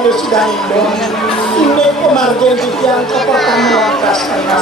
kami sudah ini pemargin yang ke pertama atas saja.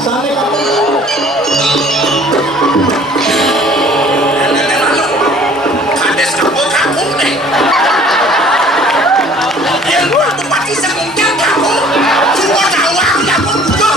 Sampai Hades kampung nih. Yang waktu pasti semungkin kamu semua tawa yang berbuka.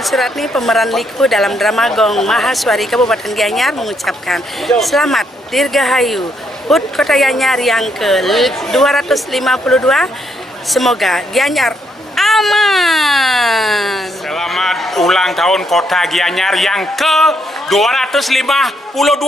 Suratni, pemeran Liku dalam drama Gong Mahaswari Kabupaten Gianyar mengucapkan selamat Dirgahayu HUT Kota Gianyar yang ke-252. Semoga Gianyar aman. Selamat ulang tahun Kota Gianyar yang ke-252.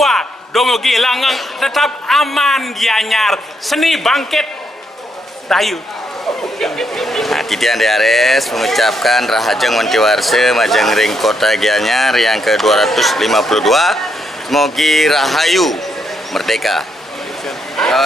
Dongo gilang tetap aman Gianyar. Seni bangkit Rahayu. Nah, Titian Ares mengucapkan Rahajeng Wantiwarse Majeng Ring Kota Gianyar yang ke-252. Semogi Rahayu Merdeka.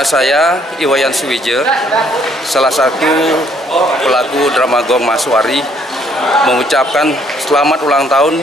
Saya Iwayan Suwije, salah satu pelaku drama Gong Mahaswari, mengucapkan selamat ulang tahun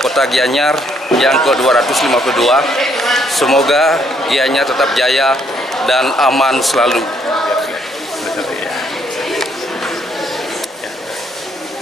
Kota Gianyar yang ke-252. Semoga Gianyar tetap jaya dan aman selalu.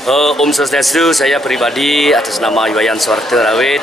Om Swastiastu, saya pribadi atas nama Iwayan Suwarte Rawit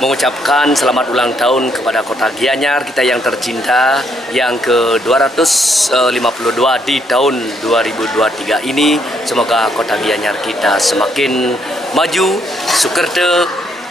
mengucapkan selamat ulang tahun kepada Kota Gianyar kita yang tercinta yang ke-252 di tahun 2023 ini. Semoga Kota Gianyar kita semakin maju, sukerte,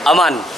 aman.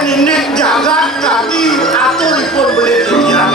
Ini jaga tadi atur pun boleh dia.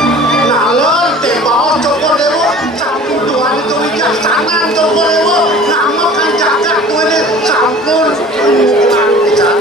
Nalor tembak cokor dewo, campur tuan itu bijaksana cokor dewo. Nama kan jaga tuh ini campur umuran kita.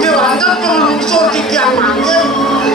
Dewasa pengunsur tiga mangga,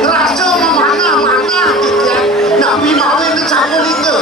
rasa mana tiga. Nabi mawe itu campur itu.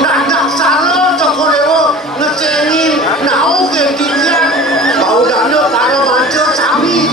Nanda salah cokor dewo ngecengin, nau ke tiga. Bau dana karo manca sami.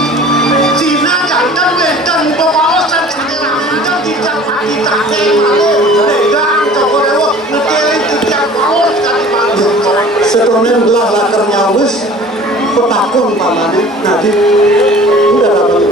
Jangan benteng bawasan sekarang ada tidak lagi tak malu legang cokor ngetelin tidak mau sekali malu setelahnya belah lakarnya wis petakun pamane nanti udah dapat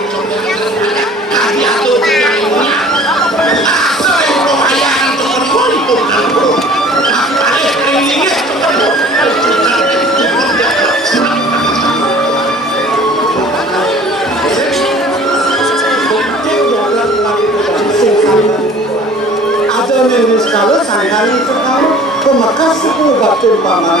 ini kalau sangkali sekali pemakas itu batin paman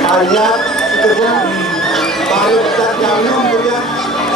ayat kerja baru tak jangan kerja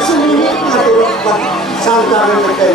semua atau sangkali mereka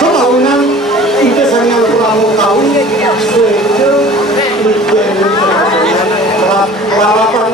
kemauan itu sangat kurang tahu itu kelalapan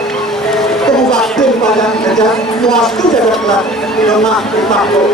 kebatin pada kerja waktu dapat lemah dipakai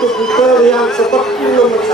betul yang seperti nomor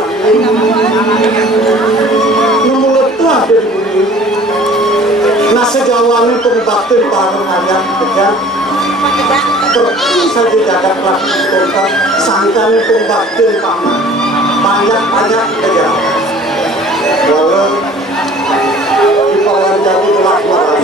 itu ada di bumi. Nah sejauh ini pembatin para ayat kerja terus saja jaga pelakukan sangkan pembatin paman banyak kerja. Walau di bawah jadi pelakuan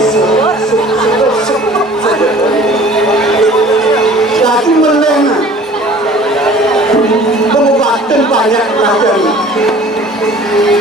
jadi melena pengobatan banyak pelajar.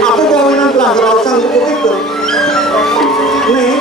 Apa bangunan pelajar sanggup itu? Nih,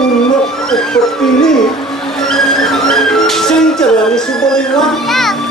untuk seperti ini Selari Subaliwan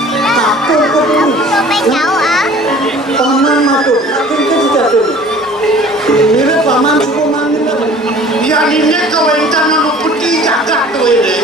Kakek Kediri Paman Madu Kakek Kediri Mirip Paman Sukomani yang ini kewentan putih jagat tuh ini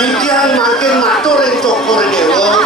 Bikian makin matur yang cokor dewa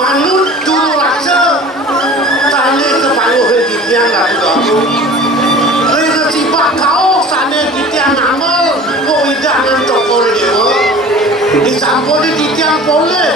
manut dulu rasa tanya kepaluh bikian dari kamu Rina sibak kau sana bikian amal kau idangan cokor dewa disampun di bikian boleh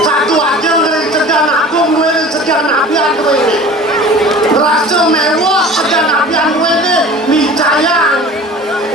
satu aja dari sedang agung dari sedang nabian tuh ini rasa mewah sedang nabian tuh ini micayang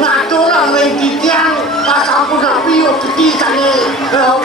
ngaturan yang bikian pasal pun nabi putih sana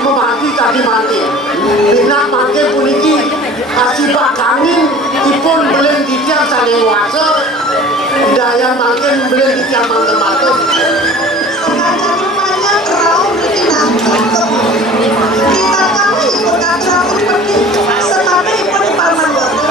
memati tadi mati bina makin puniki kasih bakanin ipun belen dikian sana wasa daya makin belen dikian mantap-mantap sengaja rupanya kerau bertindak kita kami ikut acara pergi sebab ikut di paman water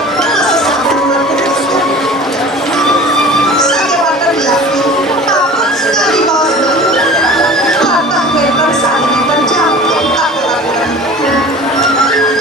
saya water yakin takut sekali bos datang bener saling berjangkut tak kelakuan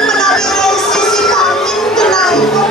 menari sisi kami kena ikut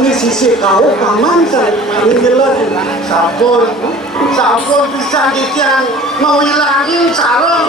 kami sisi kau paman saya menjelat sabun bisa dikian mau hilangin sarang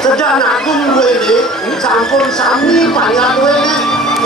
sedang agung gue ini sampun sami banyak gue ini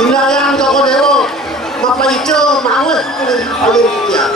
inayang toko dewa mapa itu mau boleh dikian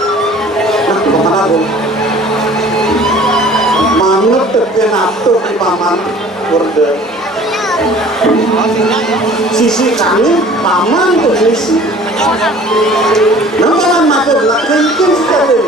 nah paman agung manut tekan atur di paman orde sisi kami paman ke sisi namun matur lah kenkin sekali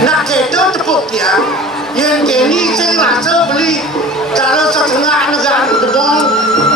nak itu tepuk ya yang kini saya rasa beli cara setengah negara debong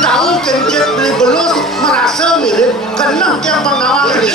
tahu kencet beli belus merasa mirip kena dia pengawal ini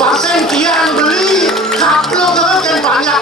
pasien tiang beli kaplo ke banyak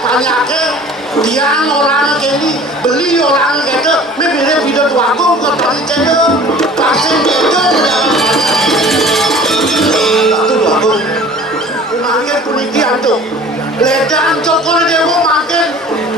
tiang orang kini beli orang gitu mirip video tuaku ke tadi cendol pasien itu makin punikian tuh ledang cokol dewa makin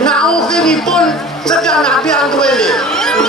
naukin pun sedang nabi antu ini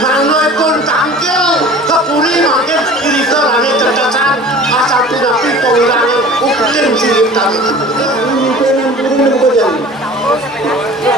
mangloi pun tangkil kepuri makin kiri ke langit cerdasan asal tu nabi pengirangan uketin sirip tadi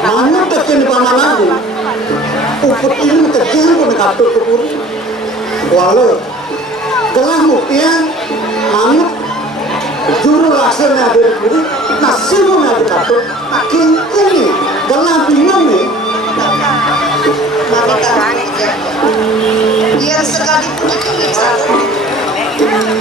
mana tekin paman aku uketin tekin pun katut kepuri walau gelah mukian manut juru rasanya ada di nasibnya ada kapur makin ini gelah bingung nih biar sekali pun itu bicara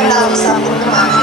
dalam satu kemana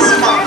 sinap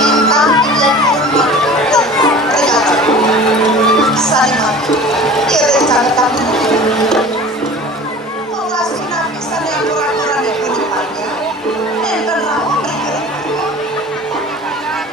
bintang dan ternyata saling mati dia rencanakan mau kasih nabi sana yang orang-orang yang penimpannya dan berlaku berkira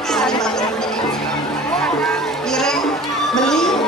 saling mati mireng beli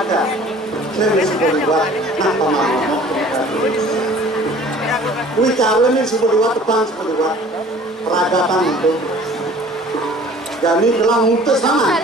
pada ini sebuah buat nah pamana wih kawin ini sebuah buat tepan sebuah buat peragatan itu jadi gelang untuk sama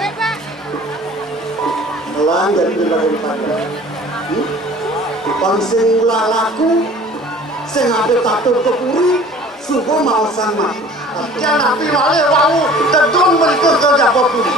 gelang jadi berbagai pada pangsing ulah laku sing ada tato kepuri suku mau sama yang nabi wale wangu tedung berikut kerja popuri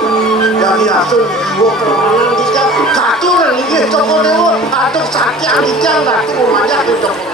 jadi hasil dua permanen jika katur ini toko dewa atau sakit anjang ratu rumahnya ke toko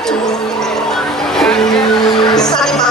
Salima,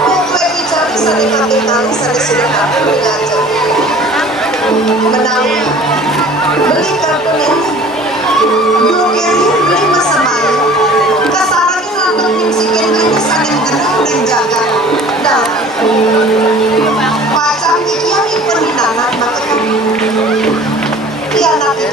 mulai bicara Salima tentang Salima apa mengajar menawi beli kartu ini dua kiri beli masalah kasarannya untuk mengisikan ini saling kenal dan jaga dan macam dia ini penindakan maka dia nanti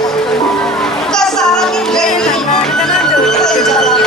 kasarannya beli jalan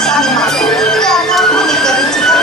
Salima dia nanti dikerincikan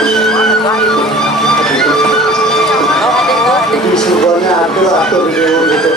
di sebuahnya atur dewa gitu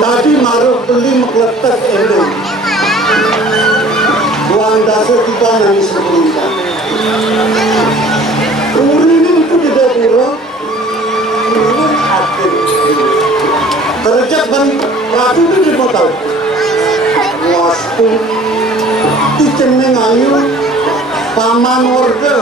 tadi maruk beli mekletek ini buang dasar kita dari sebelumnya Uri ini itu tidak kurang ini akhir terjat dan ratu itu di motor waktu diceneng ayu paman warga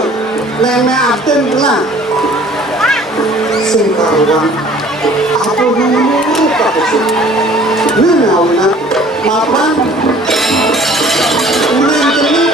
nenek aten belah sing karuan aku dulu kapusuk ini awina mapan ulin ini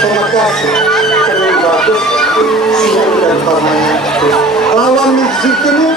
pemakas terlalu bagus siang dan pamannya lawan musik ini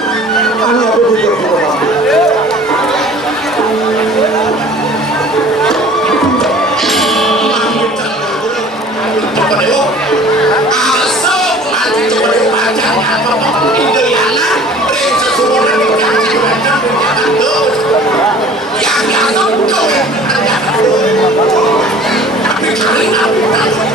aneh ada di dalam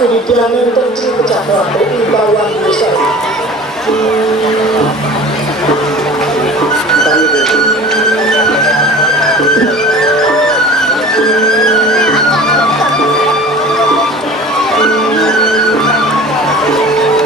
Didiamin terciri pecah waktu imbauan besar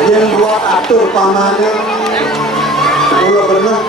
yang buat atur pamannya udah bener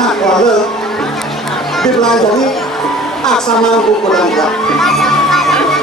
nah kalau dipelajari aksama buku langkah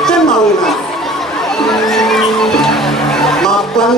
kan mau ini mapan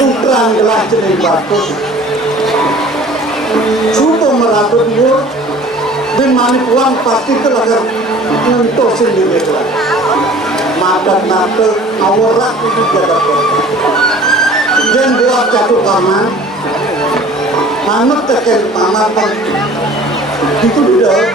ukuran gelas jenis bagus cukup merabut dia dan manik uang pasti telaga untuk sendiri gelas makan-makan awarak itu jaga dan buat jatuh paman manut teken paman itu tidak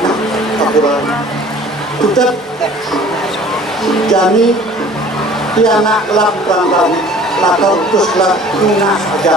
nah kapuran kita kami tiana lakukan kami lakau tuslah guna saja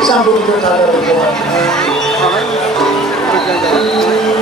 sambung berkata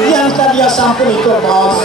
yang tadi sampun itu bos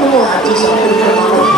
mau haji sampun itu manut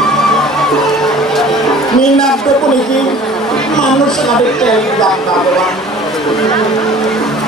minat pun ini manut sekali tembak kawan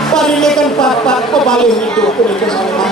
parilekan papat kembali hidup pun itu sama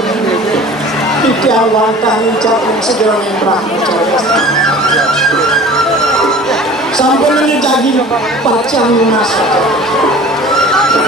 tidak wantah mencap segera membrah mencari sampun ini jadi pacang lunas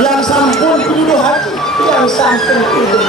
yang sampun penduduk hati yang sampun penduduk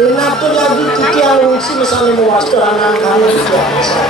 minat pun lagi tidak wungsi misalnya mewaskerangan kamu tidak bisa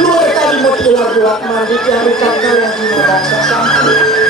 luar kali mau tidak buat mandi dari kakak lagi merasa sampun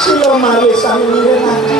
silo mari sami nanti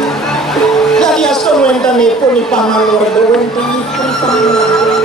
dari asal wenta nipu ni paman luar doang ni pun paman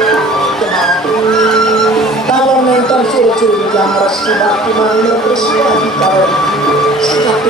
tapi calon mentor suci yang resmi bagi manggil presiden kalau satu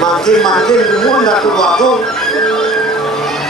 memanggil makin dulu nggak keluarga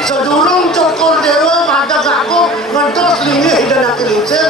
sedurung cokor dewa pada gaku mentos lini dan akilinse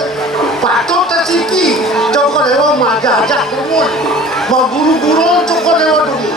patut tersiki cokor dewa maja ajak kumun mau guru-guru cokor dewa dulu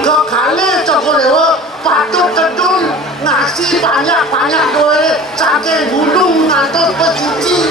ke kali cokor dewa patut tedun ngasih banyak-banyak doa saking gunung ngantos pesisi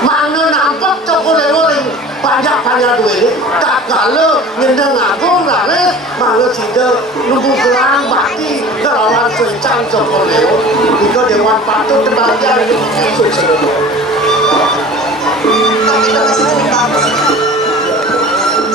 mana nampak cokor dewa yang banyak-banyak doa tak kalau ngendang agung lalu mana tidak nunggu gelang bakti kerawan sencang cokor dewa jika dewan patut terbahagia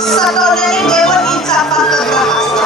Sadone dewa dicapa keberhasa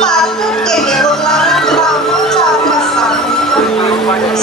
patut ke dewa larang ramu capa sakit waduh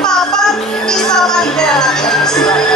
papan disalkan dalam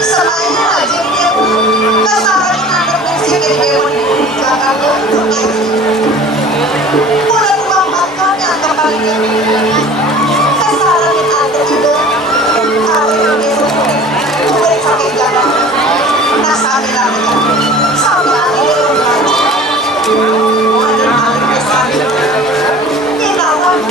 semuanya aja dewa kesalahan antar fungsi ke dewa Jakarta mulai uang makan yang kembali kesalahan antar juga kalau dewa mulai sakit jalan nasari lagi sampai akhir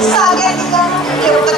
saya tidak dewa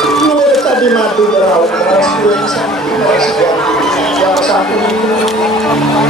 kecuali tadi madu berawal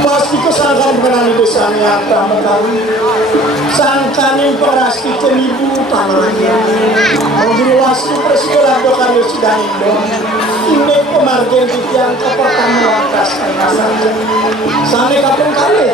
pasti kesalahan mengenai desanya kamu sangkani perasti kenibu tangannya mobil wastu presiden atau kali sudah ini pemargen yang pertama atas saja sampai kapan kali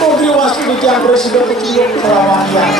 mobil wastu di tiang presiden kecil kelawan yang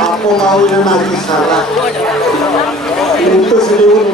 aku mau lagi salah untuk seluruh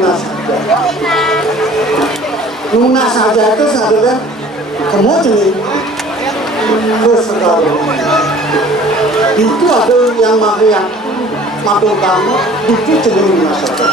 lunas saja itu saudara kamu jadi kesekali itu ada yang mampu kamu itu jadi lunas saja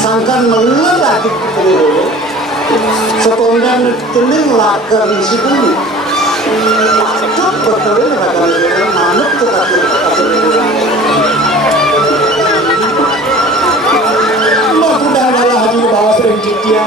sangkan meledak di kiri sekolah teling laker di sini patut betul akan manut tetapi adalah hadir bawah sering dia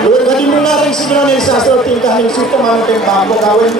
Luar tadi menarik sebenarnya sastra tingkah yang suka mengatakan bambu kawin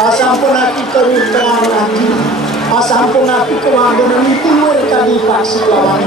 asampun aku kerutan lagi asampun aku kewangan itu mereka dipaksa lawan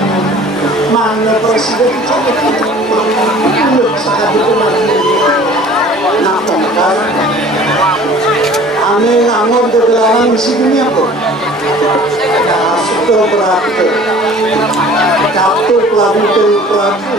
mana presiden itu sangat dikenal nak pemekar aneh ngamor kegelaran di sini apa sudah berarti kaptur pelabuhan pelabu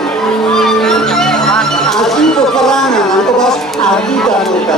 aji peperangan atau bos aji dan muda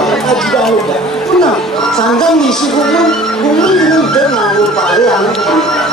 nah sangkan ngisi bumi ini udah nganggur pari anak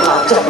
lacak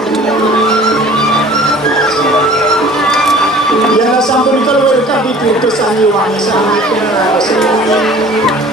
ya sampun kalau kami itu sani wangi sani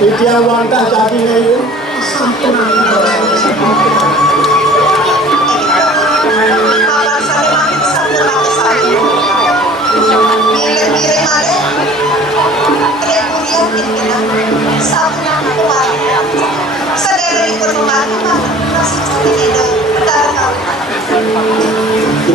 itu yang wantah jadinya itu sampun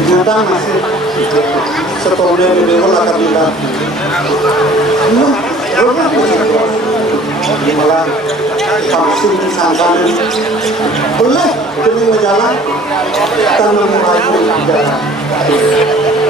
Kita masih setahun yang lebih akan kita malah vaksin disangkan boleh demi menjalan tanam mulai berjalan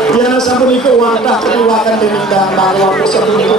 dia sampai ke wadah keluarkan dengan bahwa sebelum itu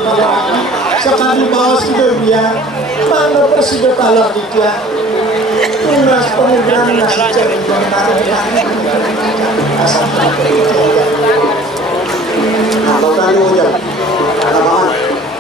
sekali bawa sudah dia mana presiden kalah dia tunas pengujian nasi cering kalau tadi hujan apa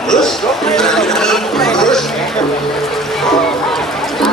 terus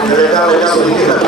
mereka sedikit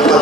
itu.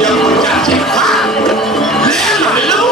Yang menjadi Pak. Lalu.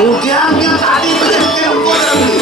Udiannya tadi bikin kurang nih.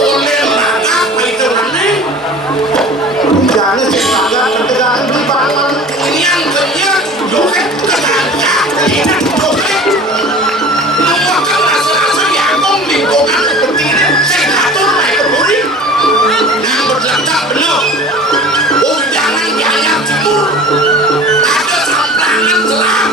Oleh apa itu nanti? Udiannya sih kagak ketegangan di bangun. Yang kenyang doket ketangga ini doket. Nomor rasa-rasa yang kong lingkungan seperti ini saya ngatur naik keburi. Yang berletak benar. Undangan Jaya Timur. Ada samplangan selam.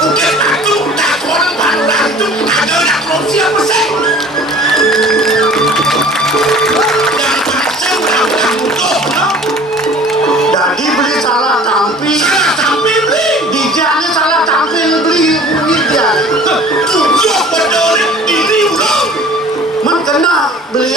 Bukit Batu, Dakon, Batu, ada nak siapa sih? Dan pasir udah butuh, no? Jadi beli salah tampil. Salah tampil beli. Dijaknya salah tampil beli unit dia. Tujuh berdiri diri ulang. Man kena beli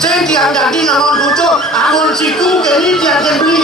saya tiang jadi nama butuh angon siku kini dia akan beli.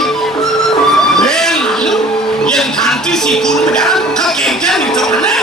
Lalu yang nanti si guru bedaran kekengkan itu mana?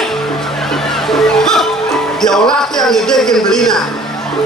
Diolah tiang ide akan beli nah.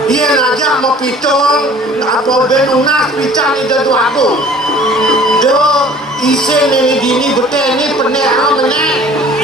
Dia aja mau pitol apa benunas pican itu tu aku. Do isen ini gini betul ini pernah mana?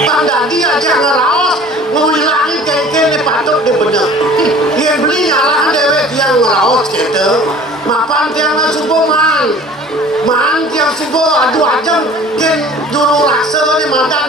Tanda dia aja ngeraos ngulangi kengken ini patut dia benar. Dia beli nyalah dewek yang ngeraos gitu. Mapan tiang subuh man tiang subuh adu ajam ken dulu rasa ni makan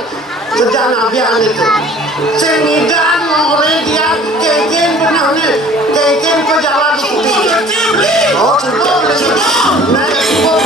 sedang nabian itu. Sengidan oleh dia kengken benar ni kengken pejalan putih. Oh subuh nah subuh.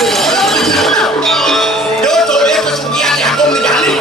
Dodo ya kesugihan yang kau medali.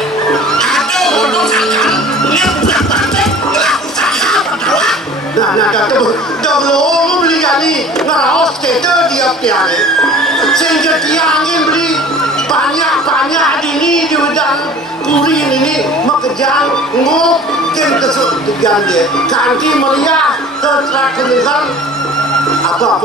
Ada orang sangkan dia bukan partai pelaku usaha pertawaan. Nah kata dahulu beli kali ngeraos kita dia tiang. Sehingga dia angin beli banyak dini di wedang kurin ini makejang ngop ken kesuk tegang dia. Kanti melihat terak kedengar apa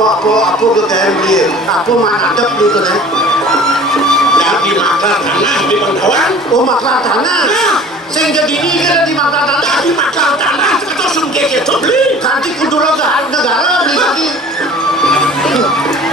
kegayaan dia. Apa manadap gitu deh. Di maklar tanah di pertawaan. Oh maklar tanah. Sehingga dini kita di maklar tanah. Di maklar tanah kita sungguh kita beli. Kanti kudu negara beli kanti.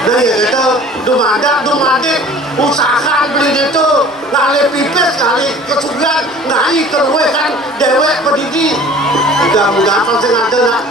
Nah ya kita dumade usaha beli itu ngalih pipes kali kesugihan ngai keluwe kan dewek pedidi mudah-mudahan kalau saya ngada nak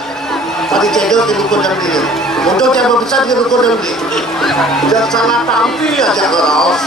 tadi cedok ke dukun dan beli untuk yang besar ke dukun dan beli dan sangat tampil aja ngeraos.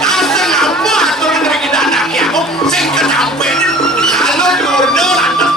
Asal apa atau yang lagi danak ya? Saya ketampen kalau diorder atau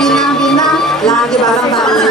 binang-binang lagi bareng-bareng.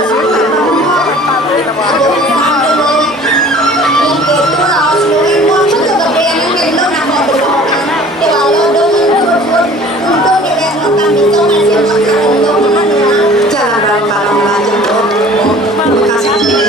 Jalan bareng-bareng belajar. Terima kasih.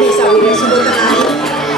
Desa Widya Subotanari,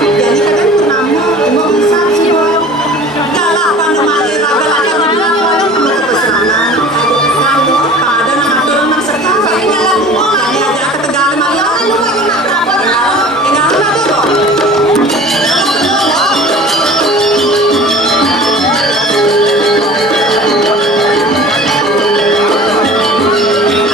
jadi kadang kenal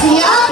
siap.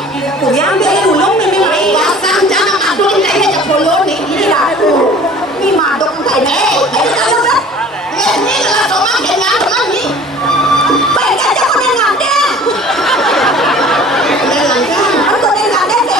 Yang dari dulu memang baik. Pasang jangan madok kayak aja polo nih. Ini lah. Ini madok kayak deh. Ayo dah. Ini lah sama dengan apa nih? Baik aja kau dengan dia. Dengan dia. Kau dengan dia deh.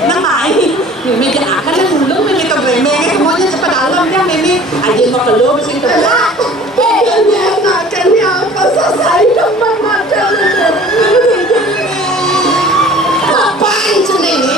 Nang mai mimi jangan akan dulu mimi ke breme semuanya cepat dalam dia mimi aja mau keluar sini ke belakang akhirnya apa selesai teman macam apaan sendiri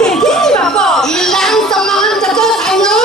kayak bapak hilang semangat cekal saya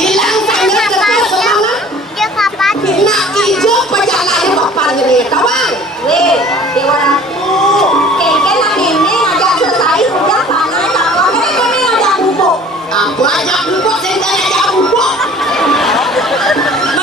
hilang sangat cekal semangat nak hijau perjalanan bapak jadi kawan dewa aku kayak nak mimi ngajak selesai udah panas apa mimi ngajak bubuk aku ajak bubuk saya ngajak bubuk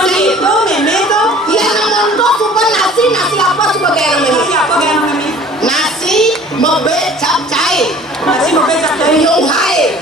begitu mimi tuh ya namun super nasi apa sebagai mimi nasi mobe capcay buyong hai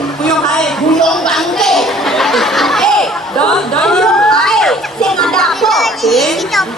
buyong bangke buyong hai saya ngada apa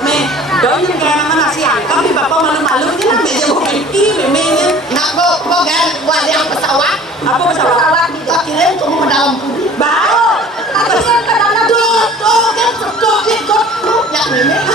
me dong yang nasi angka mi bapak malu-malu ni lah meja bukti memangnya nak bogan buat yang pesawat apa pesawat kirim tunggu dalam budi bau tapi yang ke dalam tuh kan sedok ikut yang memang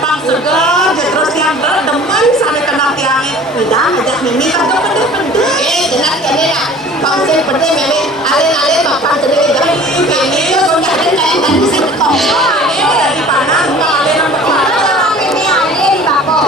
bang segar terus yang demen sampai kena tiangnya tidak ngajak mimi kan tuh pedih jelas ini lah bang saya pedih mimi alin-alin bapak jadi mimi sudah ada yang di sini kok ini dari panas nggak alin yang berpanas mimi alin bapak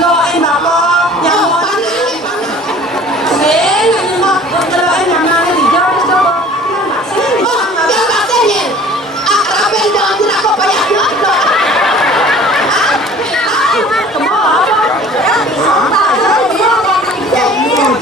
lo anh bảo con nhà con thế là nhưng mà lo anh làm nào thì do sao con dia katanya akrabel dengan tidak kok banyak juga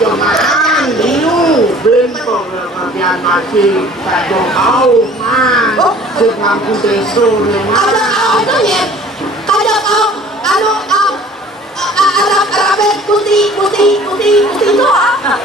jemaah bingung belum bagian masih tak tahu man sedang kudeso ada autonya ada anu Arabet putih itu ah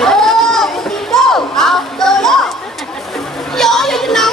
oh putih itu tuh yo kenal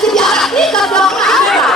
sejarah ini kedong apa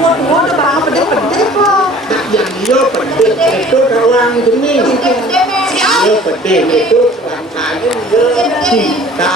buat bang pedih kok yang dia pedih itu orang gini dia pedih itu rangkanya dia cinta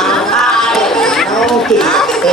oh gitu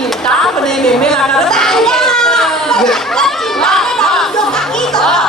cinta pada meme lah kan tanya cinta dalam dua kaki toh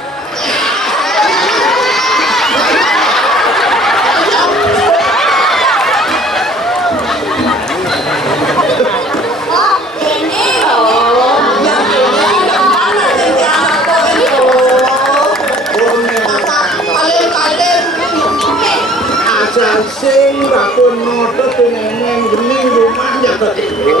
asal sing rapun noto peneneng gening rumah ya ketemu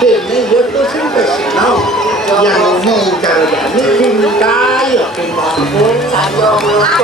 ini dia tuh sing kesinau yang mau caranya cinta ya kemampu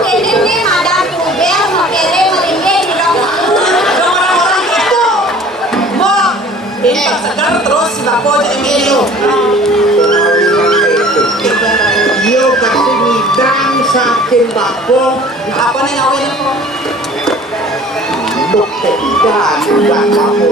ini ada kuber mau kere meringge di orang-orang itu mau ini segar terus bapo Emilio yo kasih ngidang saking bapo apa nih ngawin untuk ketidak dan bapo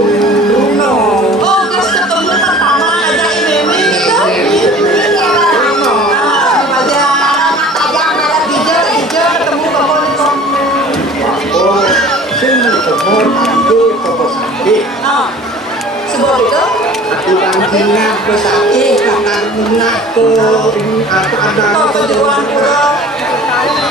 no oh terus ketemu pertama aja ini gitu aja ketemu bapo itu oh sing ketemu nanti toko sakit sebuah itu aturan kina pesakit akan kena ke ada kejuruan pulau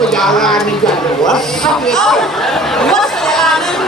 perjalanan di jalan luas luas perjalanan yang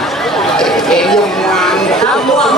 perjalanan luas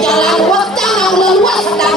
jangan luas dan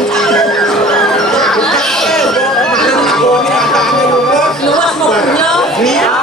luas mau punya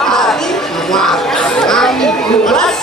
luas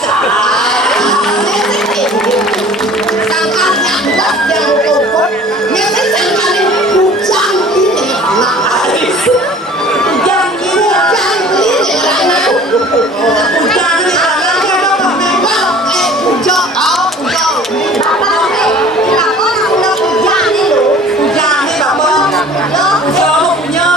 sangkanya luas yang ukur biasanya sangkanya hujan ini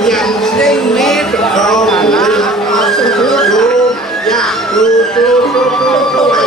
yang sering nih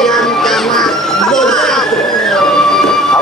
yang jangan beberapa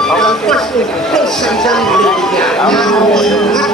yang pasti pesan dia yang ingat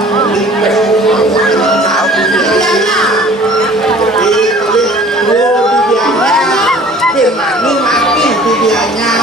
di mati dianya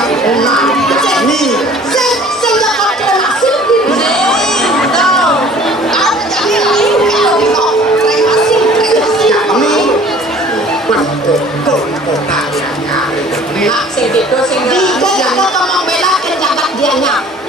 nih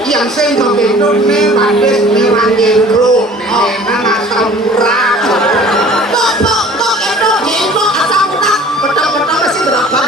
yang saya begitu nih wadis nih wanjengro nih nama samurak kok itu jengkok asal urak petang-petang masih berapa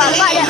Apa